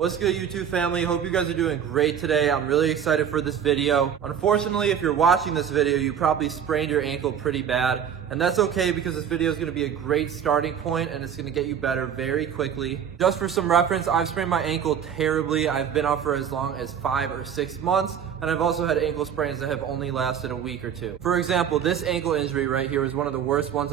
What's good, YouTube family? Hope you guys are doing great today. I'm really excited for this video. Unfortunately, if you're watching this video, you probably sprained your ankle pretty bad, and that's okay because this video is going to be a great starting point and it's going to get you better very quickly. Just for some reference, I've sprained my ankle terribly. I've been out for as long as 5 or 6 months, and I've also had ankle sprains that have only lasted a week or two. For example, this ankle injury right here was one of the worst ones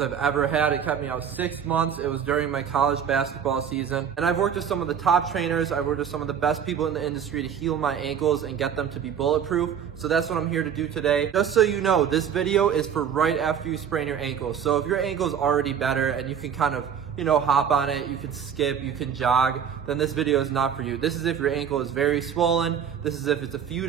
I've ever had. It kept me out 6 months. It was during my college basketball season, and I've worked with some of the top trainers. I've worked with some of the best people in the industry to heal my ankles and get them to be bulletproof. So that's what I'm here to do today. Just so you know, this video is for right after you sprain your ankle. So if your ankle is already better and you can kind of, hop on it, you can skip, you can jog, then this video is not for you. This is if your ankle is very swollen. This is if it's a few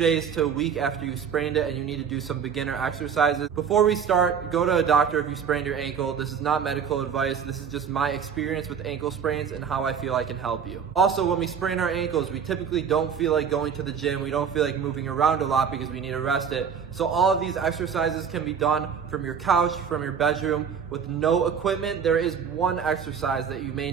days to a week after you sprained it and you need to do some beginner exercises. Before we start, go to a doctor if you sprained your ankle. This is not medical advice. This is just my experience with ankle sprains and how I feel I can help you. Also, when we sprain our ankles, we typically don't feel like going to the gym. We don't feel like moving around a lot because we need to rest it. So all of these exercises can be done from your couch, from your bedroom, with no equipment. There is one exercise that you may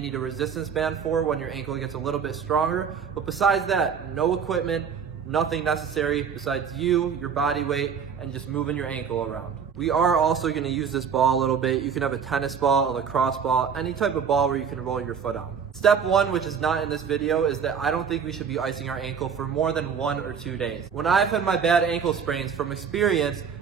need a resistance band for when your ankle gets a little bit stronger, but besides that, no equipment, nothing necessary besides you, your body weight, and just moving your ankle around. We are also going to use this ball a little bit. You can have a tennis ball, a lacrosse ball, any type of ball where you can roll your foot on. Step 1, which is not in this video, is that I don't think we should be icing our ankle for more than 1 or 2 days. When I've had my bad ankle sprains, from experience,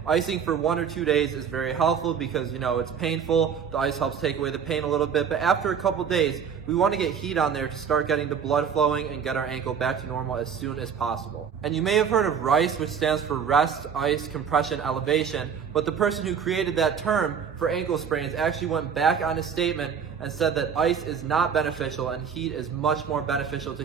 icing for 1 or 2 days is very helpful because, it's painful. The ice helps take away the pain a little bit, but after a couple days, we want to get heat on there to start getting the blood flowing and get our ankle back to normal as soon as possible. And you may have heard of RICE, which stands for rest, ice, compression, elevation, but the person who created that term for ankle sprains actually went back on his statement and said that ice is not beneficial and heat is much more beneficial to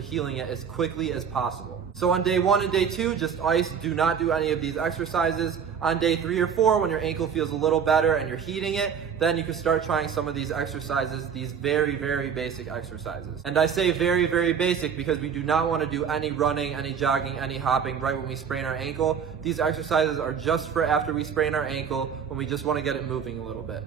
healing it as quickly as possible. So on day 1 and day 2, just ice, do not do any of these exercises. On day 3 or 4, when your ankle feels a little better and you're heating it, then you can start trying some of these exercises, these very, very basic exercises. And I say very, very basic because we do not want to do any running, any jogging, any hopping right when we sprain our ankle. These exercises are just for after we sprain our ankle when we just want to get it moving a little bit.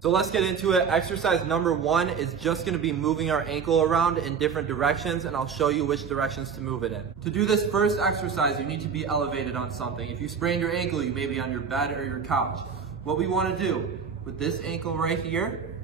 So let's get into it. Exercise number 1 is just going to be moving our ankle around in different directions, and I'll show you which directions to move it in. To do this first exercise, you need to be elevated on something. If you sprain your ankle, you may be on your bed or your couch. What we want to do with this ankle right here,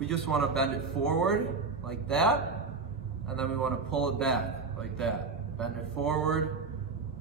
we just want to bend it forward like that, and then we want to pull it back like that. Bend it forward,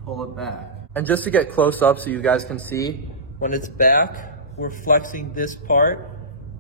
pull it back. And just to get close up so you guys can see, when it's back, we're flexing this part,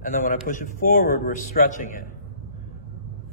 and then when I push it forward, we're stretching it.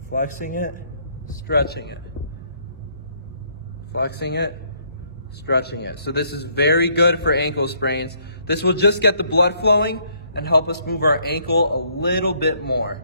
Flexing it, stretching it. Flexing it, stretching it. So this is very good for ankle sprains. This will just get the blood flowing and help us move our ankle a little bit more.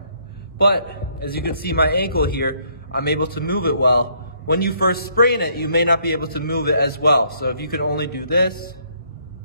But as you can see my ankle here, I'm able to move it well. When you first sprain it, you may not be able to move it as well. So if you can only do this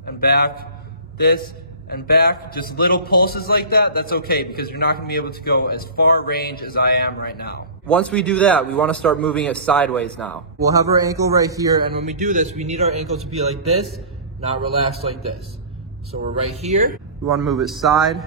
and back, this and back, just little pulses like that, that's okay because you're not going to be able to go as far range as I am right now. Once we do that, we want to start moving it sideways now. We'll have our ankle right here, and when we do this, we need our ankle to be like this, not relaxed like this. So we're right here. We want to move it side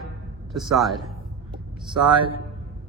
to side, side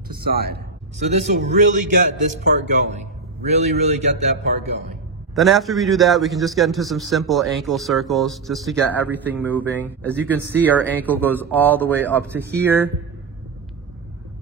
to side. So this will really get this part going. Really, really get that part going. Then after we do that, we can just get into some simple ankle circles just to get everything moving. As you can see, our ankle goes all the way up to here.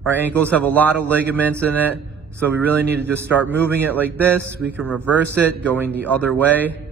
Our ankles have a lot of ligaments in it, so we really need to just start moving it like this. We can reverse it, going the other way.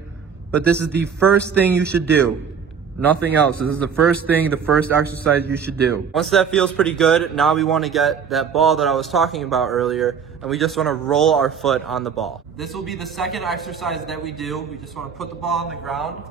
But this is the first thing you should do. Nothing else. This is the first thing, the first exercise you should do. Once that feels pretty good, now we want to get that ball that I was talking about earlier, and we just want to roll our foot on the ball. This will be the second exercise that we do. We just want to put the ball on the ground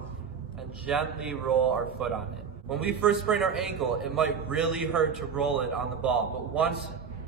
and gently roll our foot on it. When we first sprain our ankle, it might really hurt to roll it on the ball, but once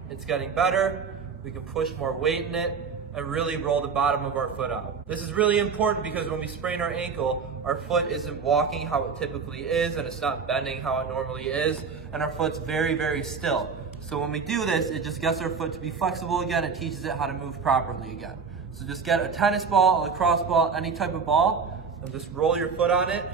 it's getting better, we can push more weight in it and really roll the bottom of our foot out. This is really important because when we sprain our ankle, our foot isn't walking how it typically is, and it's not bending how it normally is, and our foot's very, very still. So when we do this, it just gets our foot to be flexible again. It teaches it how to move properly again. So just get a tennis ball, a lacrosse ball, any type of ball, and just roll your foot on it.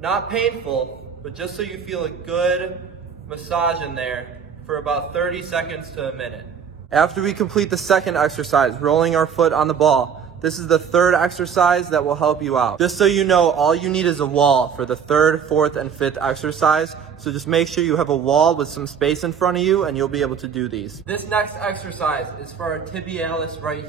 Not painful, but just so you feel a good massage in there for about 30 seconds to a minute. After we complete the second exercise, rolling our foot on the ball, this is the third exercise that will help you out. Just so you know, all you need is a wall for the third, fourth, and fifth exercise. So just make sure you have a wall with some space in front of you and you'll be able to do these. This next exercise is for our tibialis right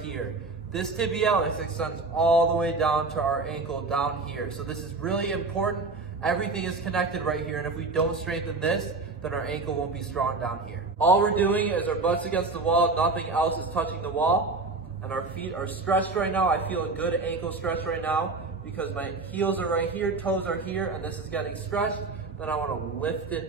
here. This tibialis extends all the way down to our ankle down here. So this is really important. Everything is connected right here, and if we don't strengthen this, then our ankle won't be strong down here. All we're doing is our butts against the wall, nothing else is touching the wall, and our feet are stretched right now. I feel a good ankle stretch right now because my heels are right here, toes are here, and this is getting stretched. Then I want to lift it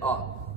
up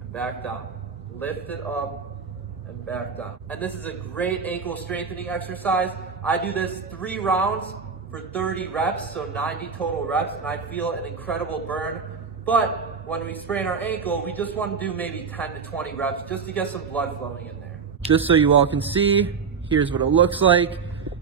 and back down. Lift it up and back down. And this is a great ankle strengthening exercise. I do this 3 rounds for 30 reps, so 90 total reps, and I feel an incredible burn. But when we sprain our ankle, we just want to do maybe 10 to 20 reps just to get some blood flowing in there. Just so you all can see, here's what it looks like.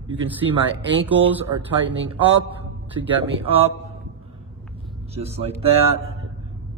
You can see my ankles are tightening up to get me up, just like that.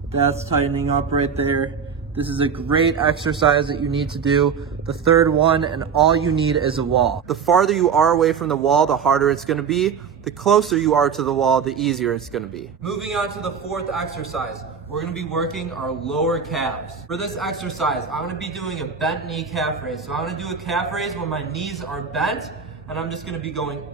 That's tightening up right there. This is a great exercise that you need to do. The third one, and all you need is a wall. The farther you are away from the wall, the harder it's gonna be. The closer you are to the wall, the easier it's gonna be. Moving on to the fourth exercise, we're gonna be working our lower calves. For this exercise, I'm gonna be doing a bent knee calf raise. So I'm gonna do a calf raise when my knees are bent, and I'm just gonna be going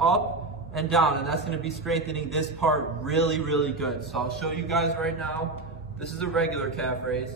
up and down, and that's gonna be strengthening this part really, really good. So I'll show you guys right now. This is a regular calf raise.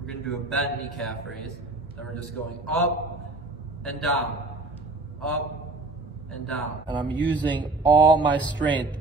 We're gonna do a bent knee calf raise. Then we're just going up and down, up and down. And I'm using all my strength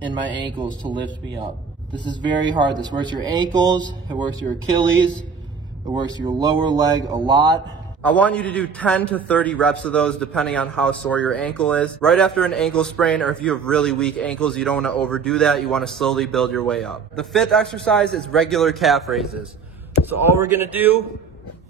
in my ankles to lift me up. This is very hard. This works your ankles, it works your Achilles, it works your lower leg a lot. I want you to do 10 to 30 reps of those depending on how sore your ankle is. Right after an ankle sprain, or if you have really weak ankles, you don't want to overdo that. You want to slowly build your way up. The fifth exercise is regular calf raises. So all we're gonna do,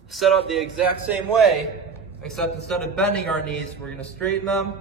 set up the exact same way, except instead of bending our knees, we're gonna straighten them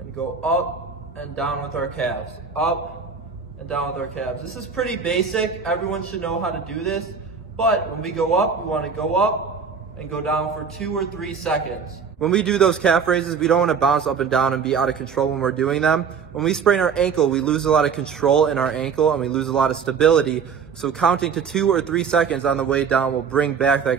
and go up and down with our calves. Up and down with our calves. This is pretty basic. Everyone should know how to do this. But when we go up, we wanna go up and go down for 2 or 3 seconds. When we do those calf raises, we don't want to bounce up and down and be out of control when we're doing them. When we sprain our ankle, we lose a lot of control in our ankle and we lose a lot of stability. So counting to 2 or 3 seconds on the way down will bring back that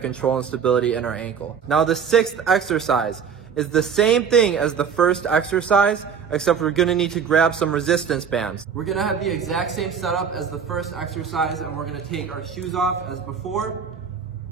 control and stability in our ankle. Now the sixth exercise is the same thing as the first exercise, except we're gonna need to grab some resistance bands. We're gonna have the exact same setup as the first exercise, and we're gonna take our shoes off as before,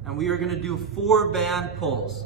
and we are gonna do 4 band pulls.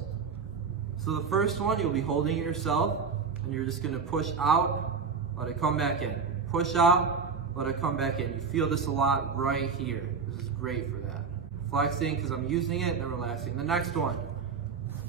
So the first one, you'll be holding it yourself, and you're just gonna push out, let it come back in. Push out, let it come back in. You feel this a lot right here. This is great for that. Flexing, because I'm using it, and then relaxing. The next one,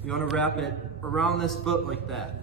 you wanna wrap it around this foot like that.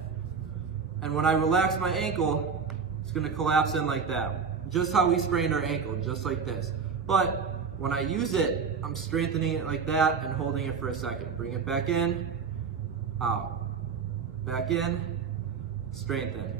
And when I relax my ankle, it's gonna collapse in like that. Just how we sprained our ankle, just like this. But when I use it, I'm strengthening it like that and holding it for a second. Bring it back in, out. Back in, strengthen.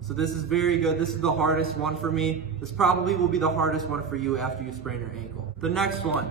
So this is very good. This is the hardest one for me. This probably will be the hardest one for you after you sprain your ankle. The next one,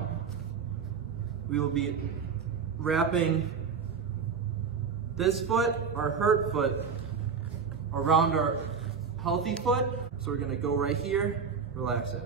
we will be wrapping this foot, our hurt foot, around our healthy foot. So we're gonna go right here, relax it.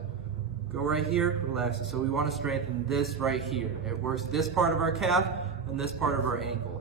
Go right here, relax it. So we want to strengthen this right here. It works this part of our calf and this part of our ankle.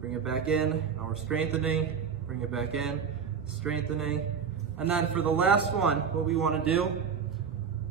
Bring it back in, now we're strengthening. Bring it back in, strengthening. And then for the last one, what we want to do,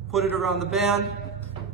put it around the band,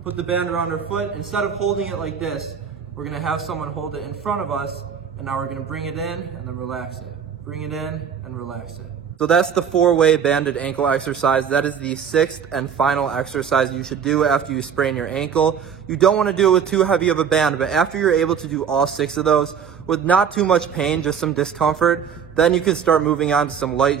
put the band around our foot. Instead of holding it like this, we're going to have someone hold it in front of us, and now we're going to bring it in and then relax it. Bring it in and relax it. So that's the 4-way banded ankle exercise. That is the 6th and final exercise you should do after you sprain your ankle. You don't want to do it with too heavy of a band, but after you're able to do all 6 of those with not too much pain, just some discomfort, then you can start moving on to some light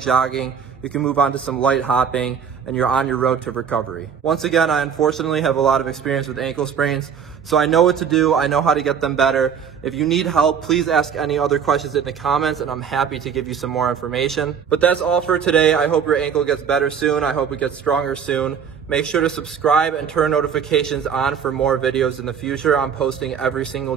jogging. You can move on to some light hopping, and you're on your road to recovery. Once again, I unfortunately have a lot of experience with ankle sprains, so I know what to do. I know how to get them better. If you need help, please ask any other questions in the comments, and I'm happy to give you some more information. But that's all for today. I hope your ankle gets better soon. I hope it gets stronger soon. Make sure to subscribe and turn notifications on for more videos in the future. I'm posting every single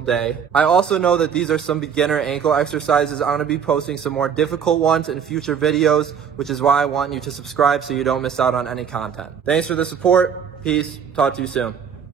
day. I also know that these are some beginner ankle exercises. I'm going to be posting some more difficult ones in future videos, which is why I want you to subscribe so you don't miss out on any content. Thanks for the support. Peace. Talk to you soon.